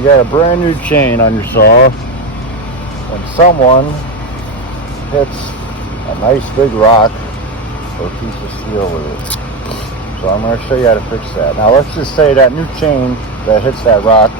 you got a brand new chain on your saw and someone hits a nice big rock or a piece of steel with it. So I'm going to show you how to fix that. Now let's just say that new chain that hits that rock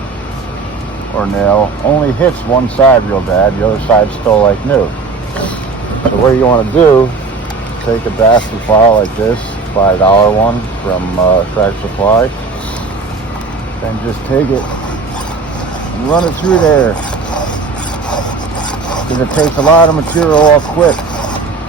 or nail only hits one side real bad, the other side's still like new. So what you want to do, take a basket file like this, $5 one from Tractor Supply, and just take it and run it through there, because it takes a lot of material off quick.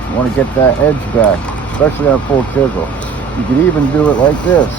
You want to get that edge back, especially on full chisel. You can even do it like this.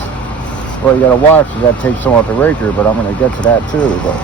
Well, you got to watch, because that takes some off the raker, but I'm going to get to that too. But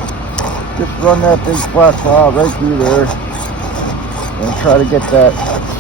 just run that big flat file right through there and try to get that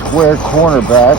square corner back.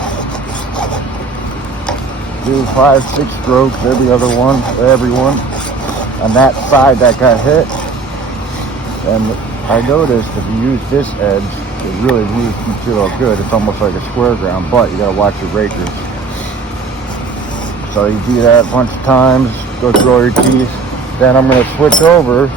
Do 5-6 strokes every other one, every one on that side that got hit. And I noticed if you use this edge, it really moves material good. It's almost like a square ground, but you gotta watch your rakers. So you do that a bunch of times, go through all your teeth. Then I'm gonna switch over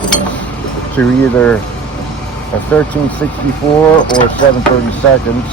to either a 13/64 or 7/32.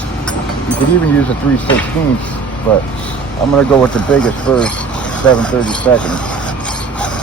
You could even use a 3/16, but I'm gonna go with the biggest first, 7/32,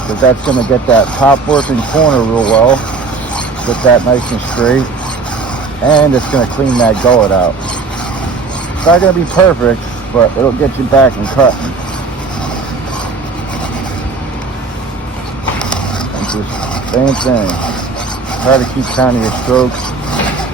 because that's gonna get that top working corner real well, get that nice and straight, and it's gonna clean that gullet out. It's not gonna be perfect, but it'll get you back and cutting. And just same thing. Try to keep counting your strokes,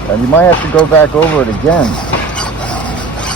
and you might have to go back over it again.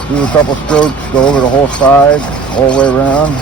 Do a couple strokes, go over the whole side, all the way around,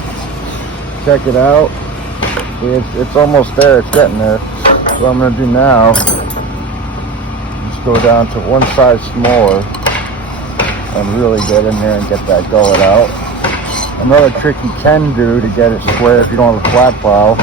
check it out. See, it's almost there, it's getting there. What I'm going to do now, just go down to one size smaller and really get in there and get that gullet out. Another trick you can do to get it square if you don't have a flat file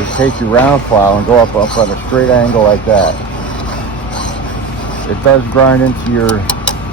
is take your round file and go up at a straight angle like that. It does grind into your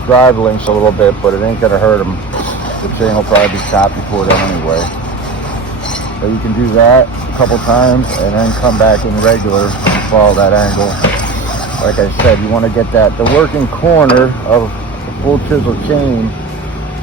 drive links a little bit, but it ain't gonna hurt them. The chain will probably be chopped before then anyway. So you can do that a couple times and then come back in regular and follow that angle. Like I said, you want to get that, the working corner of the full chisel chain,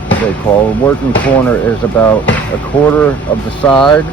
what they call the working corner, is about a quarter of the side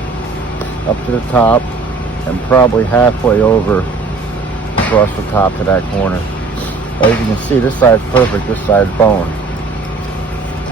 up to the top and probably halfway over across the top to that corner. As you can see, this side's perfect, this side's bone.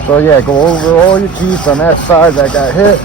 So yeah, go over all your teeth on that side that got hit.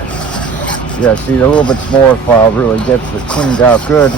Yeah, see, the little bit smaller file really gets it cleaned out good.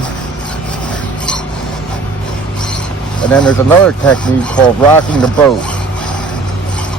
And then there's another technique called rocking the boat.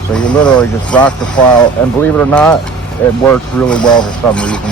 So you literally just rock the file, and believe it or not, it works really well for some reason.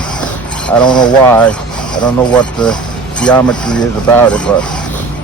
I don't know why. I don't know what the geometry is about it, but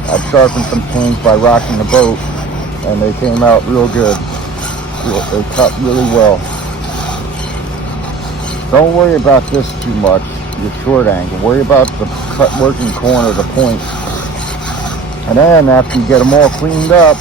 I've sharpened some chains by rocking the boat, and they came out real good. They cut really well. Don't worry about this too much, your short angle. Worry about the cut working corner, the point. And then after you get them all cleaned up,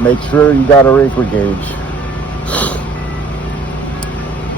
make sure you got a raker gauge.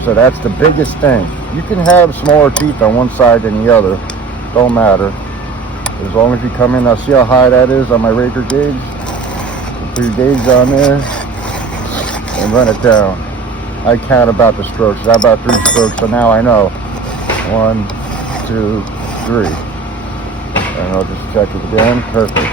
So that's the biggest thing. You can have smaller teeth on one side than the other. Don't matter. As long as you come in, I'll see how high that is on my raker gauge. Put your gauge on there and run it down. I count about the strokes. I have about 3 strokes, so now I know. 1, 2, 3. And I'll just check it again. Perfect.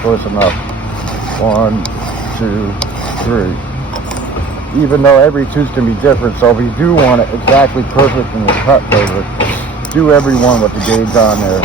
Close enough. 1, 2, 3. Even though every tooth can be different, so if you do want it exactly perfect and the cut perfect, do every one with the gauge on there.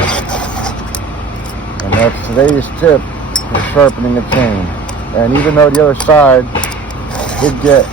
And that's today's tip for sharpening a chain. And even though the other side did get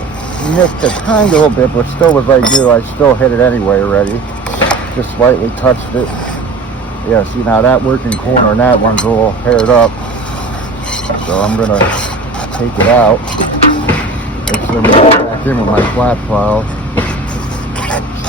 nicked a tiny little bit, but still was like new, I still hit it anyway already. Just slightly touched it. Yeah, see, now that working corner and that one's a little haired up. So I'm gonna take it out. It's gonna be back in with my flat file.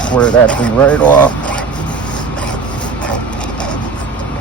Square that thing right off.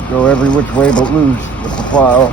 Go every which way but loose with the file.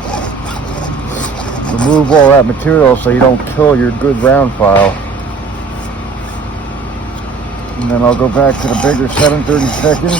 Remove all that material so you don't kill your good round file. And then I'll go back to the bigger 7/32.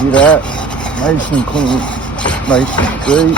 See that? Nice and clean, nice and straight,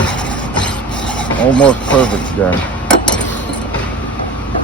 almost perfect again.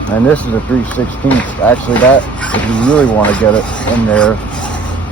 And this is a 3/16. Actually, that, if you really want to get it in there,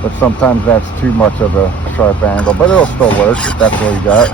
but sometimes that's too much of a sharp angle, but it'll still work if that's all you got.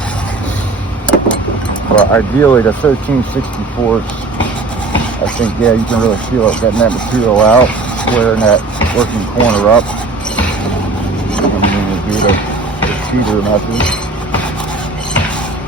But ideally, the 13/64, I think, yeah, you can really feel it getting that material out, squaring that working corner up. I'm going to do the cheater method.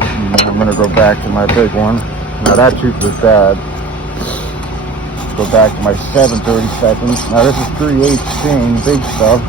And then I'm going to go back to my big one. Now that tooth was bad. Go back to my 7/32. Now this is 3/8 chain, big stuff.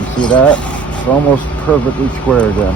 You see that? It's almost perfectly square again.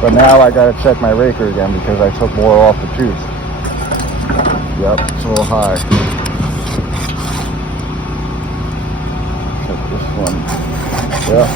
But now I got to check my raker again because I took more off the tooth. Yep, it's a little high. Check this one. Yep,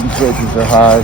these rakers are high.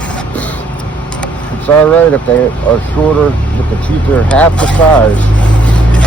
It's alright if they are shorter, if the teeth are half the size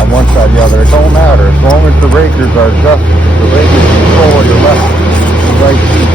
on one side or the other. It don't matter as long as the rakers are adjusted. The rakers control your left and right teeth,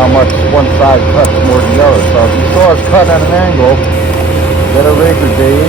how much one side cuts more than the other. So if you saw us cut at an angle, get a raker gauge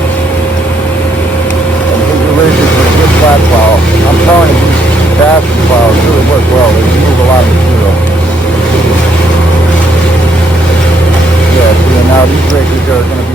and hit your rakers with a good flat plow. I'm telling you, these basket plows really work well. They remove a lot of material. Yeah, see, now these rakers are going to be